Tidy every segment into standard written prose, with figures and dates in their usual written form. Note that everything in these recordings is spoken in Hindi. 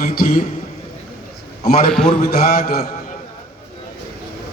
की थी। हमारे पूर्व विधायक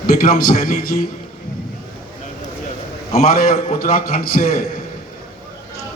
विक्रम सैनी जी, हमारे उत्तराखंड से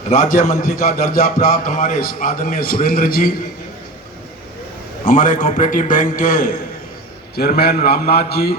राज्य मंत्री का दर्जा प्राप्त हमारे आदरणीय सुरेंद्र जी, हमारे कोऑपरेटिव बैंक के चेयरमैन रामनाथ जी,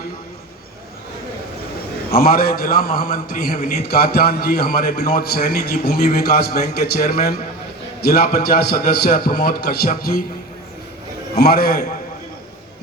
हमारे जिला महामंत्री हैं विनीत कात्यान जी, हमारे विनोद सैनी जी भूमि विकास बैंक के चेयरमैन, जिला पंचायत सदस्य प्रमोद कश्यप जी, हमारे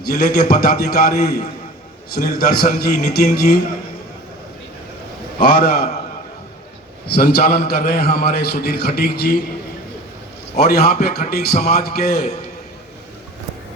जिले के पदाधिकारी सुनील दर्शन जी, नितिन जी, और संचालन कर रहे हैं हमारे सुधीर खटीक जी, और यहाँ पे खटीक समाज के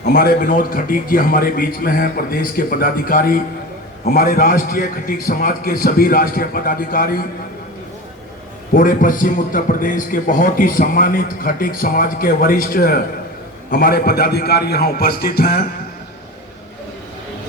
हमारे विनोद खटीक जी हमारे बीच में हैं, प्रदेश के पदाधिकारी, हमारे राष्ट्रीय खटीक समाज के सभी राष्ट्रीय पदाधिकारी, पूरे पश्चिम उत्तर प्रदेश के बहुत ही सम्मानित खटीक समाज के वरिष्ठ हमारे पदाधिकारी यहाँ उपस्थित हैं,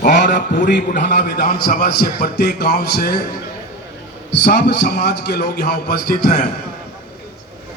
और पूरी बुढ़ाना विधानसभा से प्रत्येक गांव से सब समाज के लोग यहाँ उपस्थित हैं।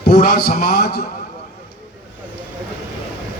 पूरा समाज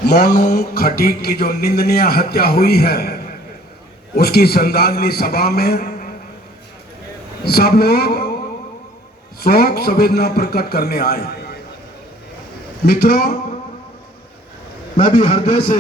मोनू खटीक की जो निंदनीय हत्या हुई है उसकी श्रद्धांजलि सभा में सब लोग शोक संवेदना प्रकट करने आए। मित्रों, मैं भी हृदय से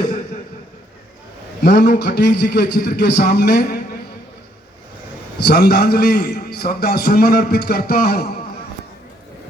मोनू खटीक जी के चित्र के सामने श्रद्धांजलि श्रद्धा सुमन अर्पित करता हूं,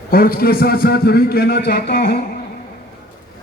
और उसके साथ साथ ये भी कहना चाहता हूं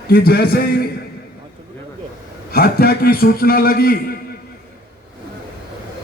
कि जैसे ही हत्या की सूचना लगी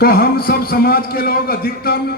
तो हम सब समाज के लोग अधिकतम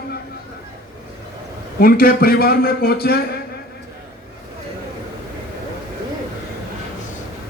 उनके परिवार में पहुंचे,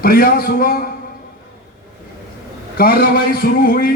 प्रयास हुआ, कार्रवाई शुरू हुई।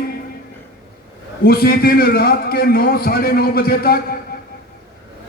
उसी दिन रात के 9, साढ़े 9 बजे तक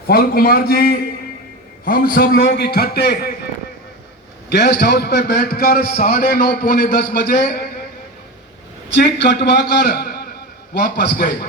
फल कुमार जी, हम सब लोग इकट्ठे गेस्ट हाउस पे बैठकर 9:30, पौने 10 बजे चेक कटवाकर वापस गए।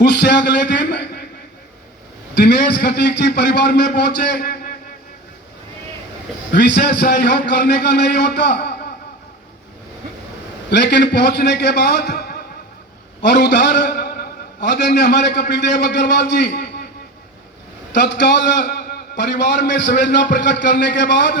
उससे अगले दिन दिनेश खटीक जी परिवार में पहुंचे। विशेष सहयोग करने का नहीं होता, लेकिन पहुंचने के बाद और उधर आदरणीय हमारे कपिल देव अग्रवाल जी तत्काल परिवार में संवेदना प्रकट करने के बाद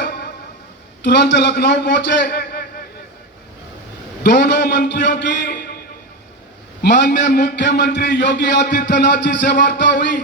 तुरंत लखनऊ पहुंचे। दोनों मंत्रियों की माननीय मुख्यमंत्री योगी आदित्यनाथ जी से वार्ता हुई।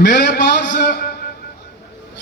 मेरे पास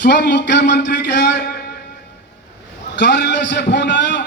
स्वयं मुख्यमंत्री के कार्यालय से फोन आया।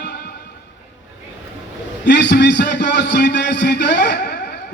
इस विषय को सीधे सीधे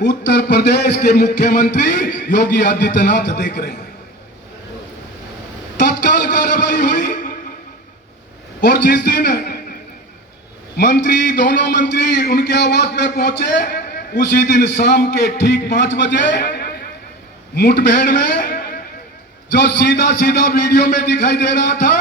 उत्तर प्रदेश के मुख्यमंत्री योगी आदित्यनाथ देख रहे हैं। तत्काल कार्रवाई हुई, और जिस दिन दोनों मंत्री उनके आवास में पहुंचे, उसी दिन शाम के ठीक 5 बजे मुठभेड़ में जो सीधा सीधा वीडियो में दिखाई दे रहा था,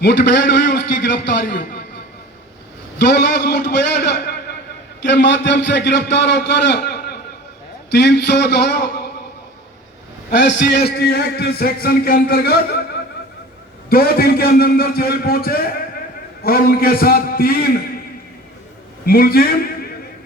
मुठभेड़ हुई, उसकी गिरफ्तारी हुई। 2 लोग मुठभेड़ के माध्यम से गिरफ्तार होकर 302 SC/ST एक्ट सेक्शन के अंतर्गत 2 दिन के अंदर जेल पहुंचे, और उनके साथ 3 मुलजिम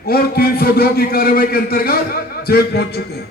और 302 की कार्रवाई के अंतर्गत जेल पहुंच चुके हैं।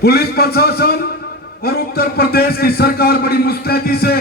पुलिस प्रशासन और उत्तर प्रदेश की सरकार बड़ी मुस्तैदी से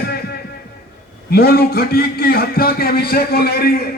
मोनू खटीक की हत्या के विषय को ले रही है,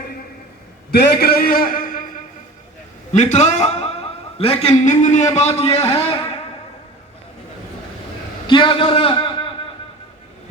देख रही है। मित्रों, लेकिन निंदनीय बात यह है कि अगर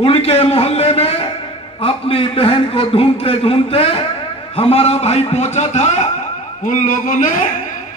उनके मोहल्ले में अपनी बहन को ढूंढते ढूंढते हमारा भाई पहुंचा था, उन लोगों ने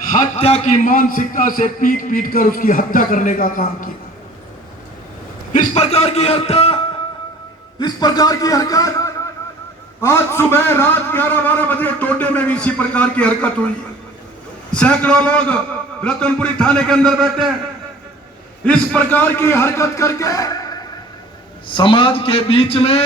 हत्या की मानसिकता से पीट पीट कर उसकी हत्या करने का काम किया। इस प्रकार की हत्या, इस प्रकार की हरकत आज सुबह रात 11-12 बजे टोडे में भी इसी प्रकार की हरकत हुई। सैकड़ों लोग रतनपुरी थाने के अंदर बैठे हैं। इस प्रकार की हरकत करके समाज के बीच में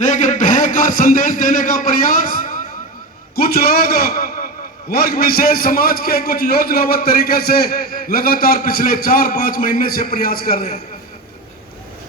एक भय का संदेश देने का प्रयास कुछ लोग वर्ग विशेष समाज के कुछ योजनाबद्ध तरीके से लगातार पिछले 4-5 महीने से प्रयास कर रहे हैं।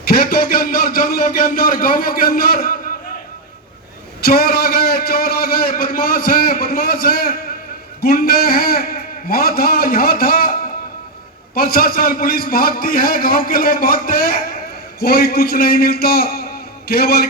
खेतों के अंदर, जंगलों के अंदर, गांवों के अंदर चोर आ गए, बदमाश है, गुंडे हैं, वहां था, यहां था, प्रशासन पुलिस भागती है, गांव के लोग भागते हैं, कोई कुछ नहीं मिलता। केवल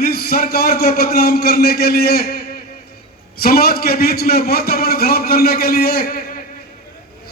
इस सरकार को बदनाम करने के लिए, समाज के बीच में वातावरण खराब करने के लिए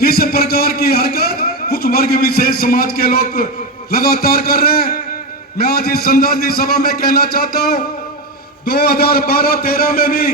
इस प्रकार की हरकत कुछ वर्ग विशेष समाज के लोग लगातार कर रहे हैं। मैं आज इस श्रद्धांजलि सभा में कहना चाहता हूं, 2012-13 में भी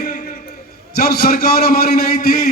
जब सरकार हमारी नहीं थी,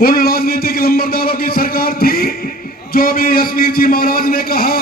उन राजनीतिक लंबरदारों की सरकार थी, जो अभी यशवीर जी महाराज ने कहा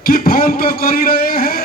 कि फोन तो कर ही रहे हैं,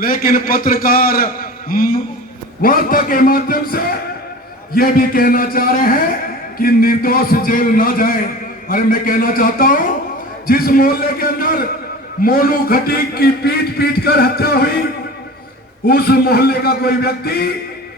लेकिन पत्रकार वार्ता के माध्यम से यह भी कहना चाह रहे हैं कि निर्दोष जेल ना जाए। अरे मैं कहना चाहता हूं, जिस मोहल्ले के अंदर मोनू खटीक की पीट कर हत्या हुई, उस मोहल्ले का कोई व्यक्ति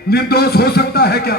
निर्दोष हो सकता है क्या?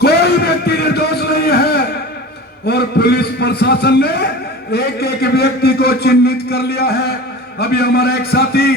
कोई व्यक्ति निर्दोष नहीं है। और पुलिस प्रशासन ने एक व्यक्ति को चिन्हित कर लिया है। अभी हमारा एक साथी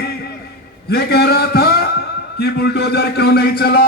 ये कह रहा था कि बुलडोजर क्यों नहीं चला,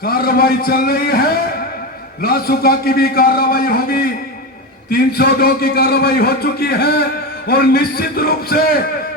कार्रवाई चल रही है, रासुका की भी कार्रवाई होगी, 302 की कार्रवाई हो चुकी है और निश्चित रूप से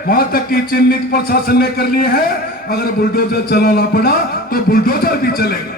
वहां तक की चिन्हित प्रशासन ने कर ली है। अगर बुलडोजर चलाना पड़ा तो बुलडोजर भी चलेगा।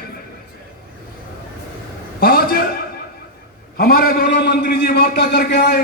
आज हमारे दोनों मंत्री जी वार्ता करके आए,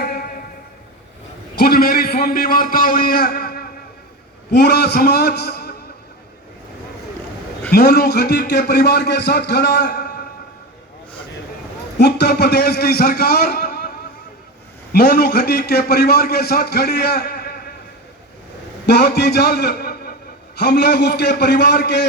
खुद मेरी स्वयं भी वार्ता हुई है। पूरा समाज मोनू खटीक के परिवार के साथ खड़ा है। उत्तर प्रदेश की सरकार मोनू खटीक के परिवार के साथ खड़ी है। बहुत ही जल्द हम लोग उसके परिवार के,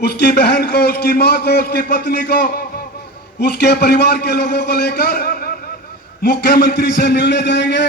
उसकी बहन को, उसकी मां को, उसकी पत्नी को, उसके परिवार के लोगों को लेकर मुख्यमंत्री से मिलने जाएंगे,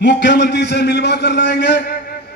मुख्यमंत्री से मिलवा कर लाएंगे।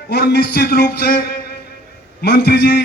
और निश्चित रूप से मंत्री जी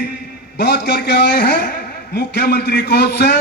बात करके आए हैं, मुख्यमंत्री कोष से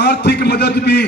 आर्थिक मदद भी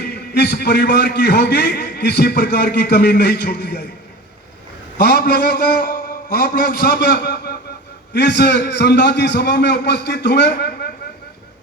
इस परिवार की होगी, किसी प्रकार की कमी नहीं छोड़ी जाएगी। आप लोग सब इस श्रद्धांजलि सभा में उपस्थित हुए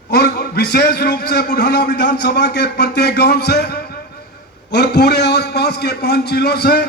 और विशेष रूप से बुढ़ाना विधानसभा के प्रत्येक गांव से और पूरे आसपास के 5 जिलों से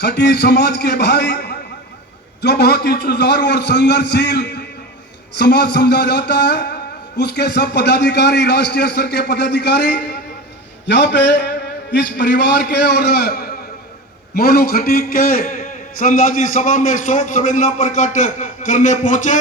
खटी समाज के भाई, जो बहुत ही जुझारू और संघर्षशील समाज समझा जाता है, उसके सब पदाधिकारी, राष्ट्रीय स्तर के पदाधिकारी यहाँ पे इस परिवार के और मोनू खटीक के श्रद्धांजलि सभा में शोक संवेदना प्रकट करने पहुंचे।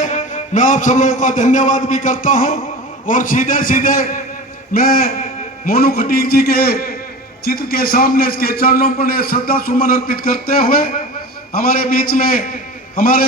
मैं आप सब लोगों का धन्यवाद भी करता हूं और सीधे मैं मोनू खटीक जी के चित्र के सामने, इसके चरणों पर श्रद्धा सुमन अर्पित करते हुए हमारे बीच में हमारे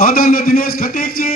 आदरणीय दिनेश खटीक जी,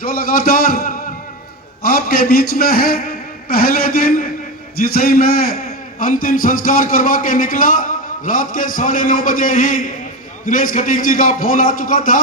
जो लगातार आपके बीच में है, पहले दिन जिसे ही मैं अंतिम संस्कार करवा के निकला, रात के 9:30 बजे ही दिनेश खटीक जी का फोन आ चुका था।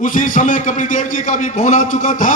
उसी समय कपिल देव जी का भी फोन आ चुका था।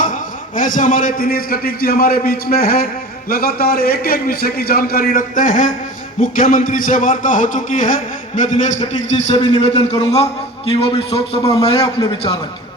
ऐसे हमारे दिनेश खटीक जी हमारे बीच में है, लगातार एक विषय की जानकारी रखते हैं। मुख्यमंत्री से वार्ता हो चुकी है। मैं दिनेश खटीक जी से भी निवेदन करूंगा कि वो भी शोक सभा में अपने विचार रखें।